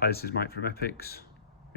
Hi, this is Mike from Epixx.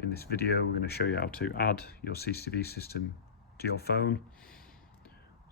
In this video, we're going to show you how to add your CCTV system to your phone.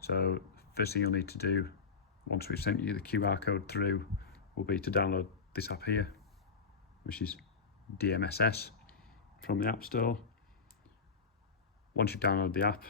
So, first thing you'll need to do, once we've sent you the QR code through, will be to download this app here, which is DMSS from the App Store. Once you've downloaded the app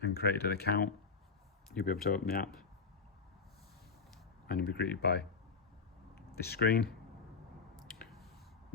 and created an account, you'll be able to open the app and you'll be greeted by this screen.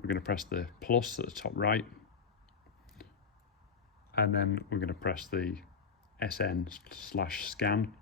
We're going to press the plus at the top right, and then we're going to press the SN/scan,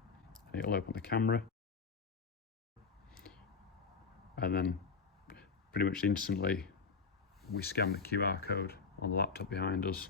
and it'll open the camera, and then pretty much instantly we scan the QR code on the laptop behind us,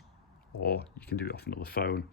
or you can do it off another phone,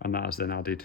and that has then added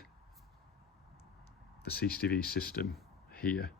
the CCTV system here.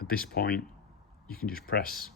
At this point, you can just press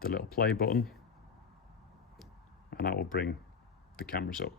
the little play button and that will bring the cameras up.